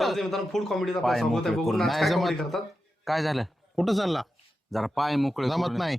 मित्रांनो फूड कॉमेडीचा पाय स्वागत मोकळे आहे. बघून करून आज नाही काय जमत. comedy करतात. काय झालं? कुठं चालला? जरा पाय मोकळे जमत करून- नाही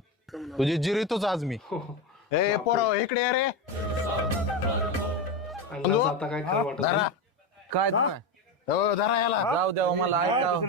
तुझी जिरीतोच आज मी. हो, हो. ए पोराव इकडे ये रे. अण्णाचं आता काय खरं वाटत धरा नाही. काय झालं? हो धरा याला. जाऊ द्या मला ऐकाव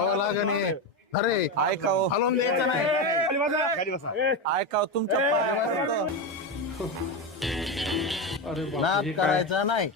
हो लागण ये. अरे ऐकाव हलवून द्यायचं नाही. ऐकाव तुमच्या पायावर अरे बापरे, नाद हे काय? करायचा नाही.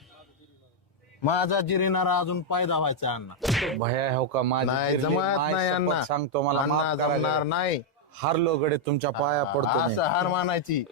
माझा जिरीनारा अजून पाय दावायचा अण्णा. भया हो का माझी नाही फिरली, जमत माय नाही शपथ अण्णा. सांगतो मला अण्णा माफ करायला. जमणार नाही. हारलो गडे तुमच्या पाया पडतो मी. असं हार मानायची.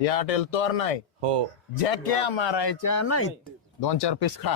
या हॉटेल तोर नाही. हो जॅक्या मारायच्या नाही. 2-4 पीस खा.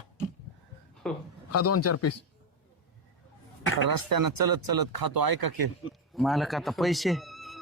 खा 2-4 पीस. रस्त्यानं चलत चलत खातो ऐका की मालक आता पैसे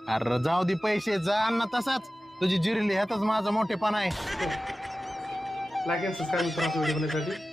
अरे जाऊ दे पैसे जा अण्णा तसाच. तुझी जिरीली ह्यातच माझा मोठेपणा आहे. लाईक अँड सबस्क्राईब करा व्हिडिओ बनवण्यासाठी.